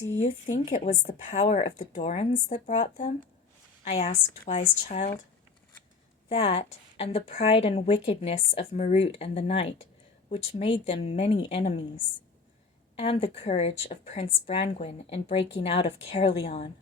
Do you think it was the power of the Dorans that brought them? I asked Wise Child. That, and the pride and wickedness of Marut and the Knight, which made them many enemies, and the courage of Prince Brangwyn in breaking out of Caerleon,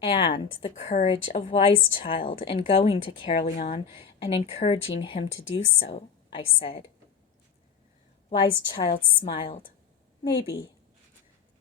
and the courage of Wise Child in going to Caerleon and encouraging him to do so, I said. Wise Child smiled. Maybe.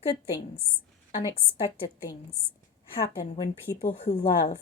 Good things, unexpected things, happen when people who love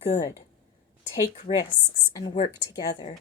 good, take risks and work together.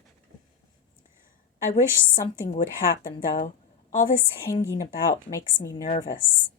I wish something would happen, though. All this hanging about makes me nervous.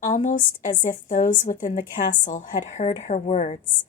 Almost as if those within the castle had heard her words,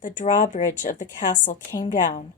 the drawbridge of the castle came down,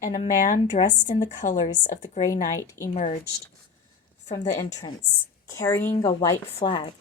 and a man dressed in the colors of the Grey Knight emerged from the entrance, carrying a white flag,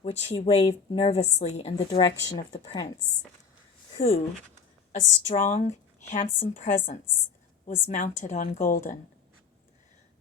which he waved nervously in the direction of the prince, who, a strong, handsome presence, was mounted on Golden.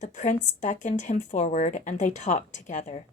The prince beckoned him forward, and they talked together.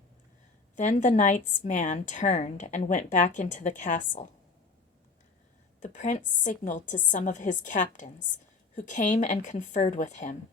Then the knight's man turned and went back into the castle. The prince signaled to some of his captains, who came and conferred with him.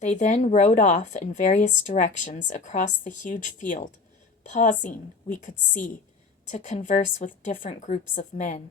They then rode off in various directions across the huge field, pausing, we could see, to converse with different groups of men.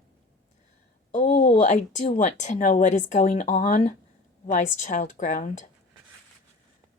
"Oh, I do want to know what is going on," Wise Child groaned.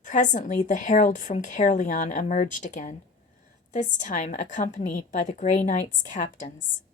Presently the herald from Caerleon emerged again, this time accompanied by the Grey Knight's captains.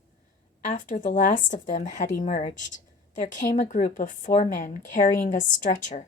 After the last of them had emerged, there came a group of 4 men carrying a stretcher,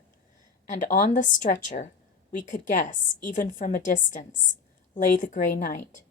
and on the stretcher, we could guess, even from a distance, lay the Grey Knight.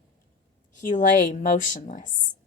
He lay motionless.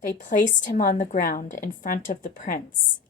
They placed him on the ground in front of the prince.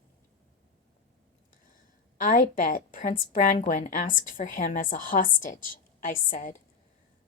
"I bet Prince Brangwyn asked for him as a hostage," I said,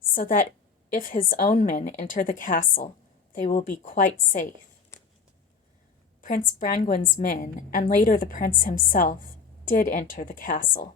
"so that if his own men enter the castle, they will be quite safe." Prince Brangwyn's men, and later the prince himself, did enter the castle.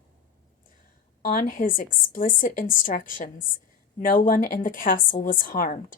On his explicit instructions, no one in the castle was harmed,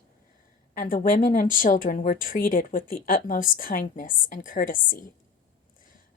and the women and children were treated with the utmost kindness and courtesy.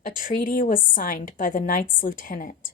A treaty was signed by the knight's lieutenant,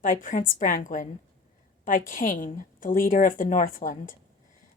by Prince Brangwyn, by Cain, the leader of the Northland,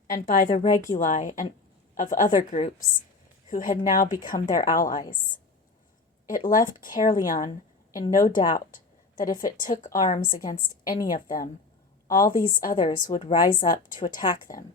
and by the Reguli and of other groups who had now become their allies. It left Caerleon in no doubt that if it took arms against any of them, all these others would rise up to attack them.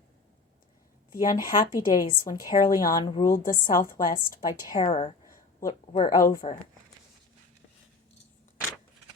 The unhappy days when Caerleon ruled the Southwest by terror were over.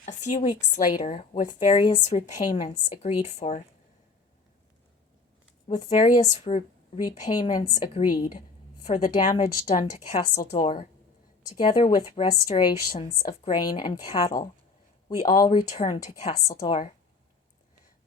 A few weeks later, with various repayments agreed for the damage done to Castle Door, together with restorations of grain and cattle, we all returned to Castle Door.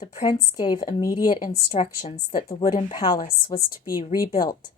The prince gave immediate instructions that the wooden palace was to be rebuilt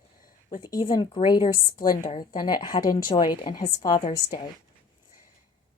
with even greater splendor than it had enjoyed in his father's day,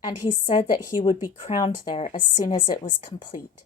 and he said that he would be crowned there as soon as it was complete.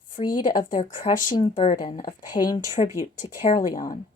Freed of their crushing burden of paying tribute to Caerleon,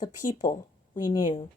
the people, we knew,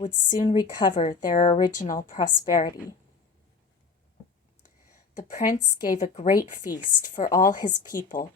would soon recover their original prosperity. The prince gave a great feast for all his people,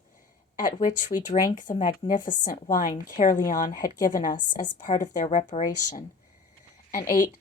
at which we drank the magnificent wine Caerleon had given us as part of their reparation, and ate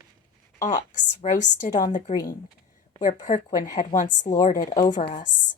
ox roasted on the green, where Perquin had once lorded over us.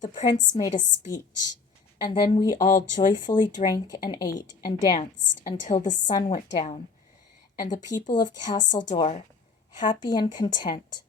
The prince made a speech, and then we all joyfully drank and ate and danced until the sun went down, and the people of Castle Door, happy and content,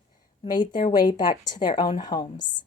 made their way back to their own homes.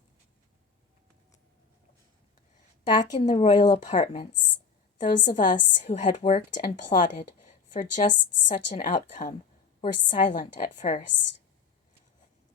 Back in the royal apartments, those of us who had worked and plotted for just such an outcome were silent at first.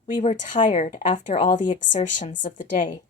We were tired after all the exertions of the day,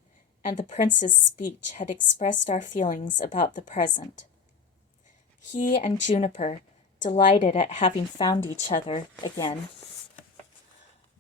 and the prince's speech had expressed our feelings about the present. He and Juniper, delighted at having found each other again,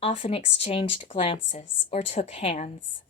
often exchanged glances or took hands.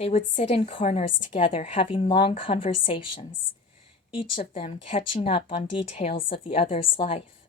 They would sit in corners together, having long conversations, each of them catching up on details of the other's life.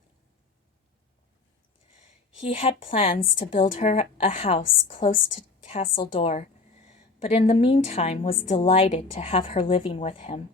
He had plans to build her a house close to Castle Door, but in the meantime was delighted to have her living with him.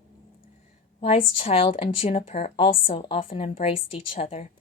Wise Child and Juniper also often embraced each other,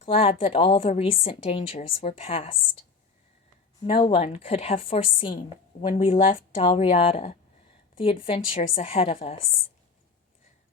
glad that all the recent dangers were past. No one could have foreseen, when we left Dalriada, the adventures ahead of us.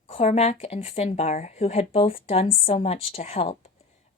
Cormac and Finbar, who had both done so much to help,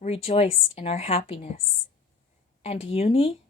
rejoiced in our happiness. And Uni?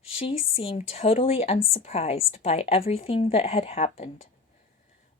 She seemed totally unsurprised by everything that had happened.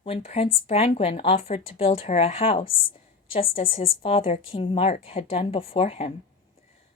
When Prince Brangwyn offered to build her a house, just as his father King Mark had done before him,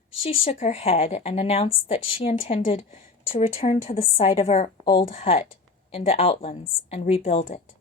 she shook her head and announced that she intended to return to the site of her old hut in the outlands and rebuild it.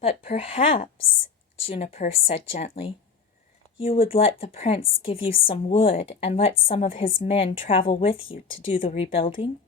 But perhaps, Juniper said gently, you would let the prince give you some wood and let some of his men travel with you to do the rebuilding?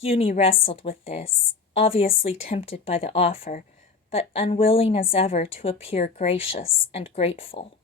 Uni wrestled with this, obviously tempted by the offer, but unwilling as ever to appear gracious and grateful.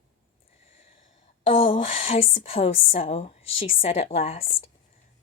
Oh, I suppose so, she said at last,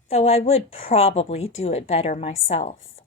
though I would probably do it better myself.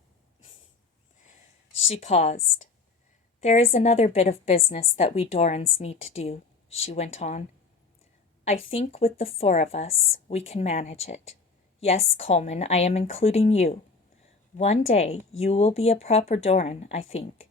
She paused. There is another bit of business that we Dorans need to do, she went on. I think with the four of us, we can manage it. Yes, Colman, I am including you. One day you will be a proper Doran, I think.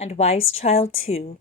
And Wise Child too,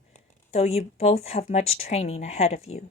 though you both have much training ahead of you.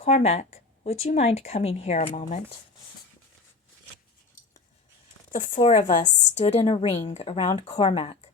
Cormac, would you mind coming here a moment? The four of us stood in a ring around Cormac.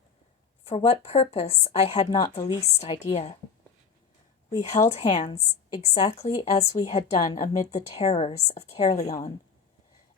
For what purpose I had not the least idea. We held hands, exactly as we had done amid the terrors of Caerleon,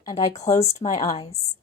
and I closed my eyes,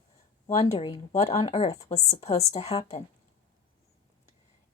wondering what on earth was supposed to happen.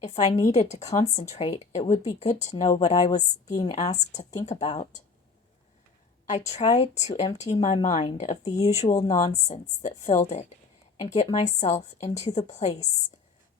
If I needed to concentrate, it would be good to know what I was being asked to think about. I tried to empty my mind of the usual nonsense that filled it and get myself into the place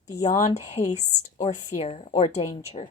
beyond haste or fear or danger.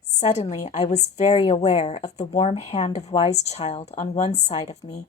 Suddenly I was very aware of the warm hand of Wise Child on one side of me,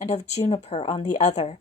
and of Juniper on the other,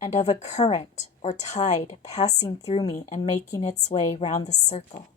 and of a current or tide passing through me and making its way round the circle.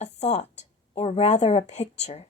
A thought, or rather a picture,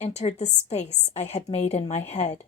entered the space I had made in my head.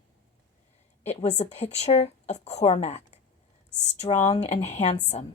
It was a picture of Cormac, strong and handsome,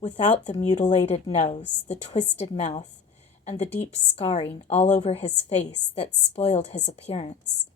without the mutilated nose, the twisted mouth, and the deep scarring all over his face that spoiled his appearance.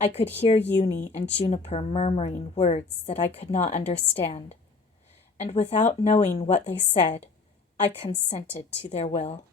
I could hear Uni and Juniper murmuring words that I could not understand, and without knowing what they said, I consented to their will.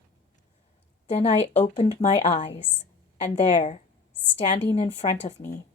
Then I opened my eyes, and there, standing in front of me,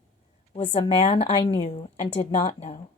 was a man I knew and did not know,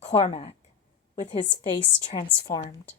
Cormac, with his face transformed.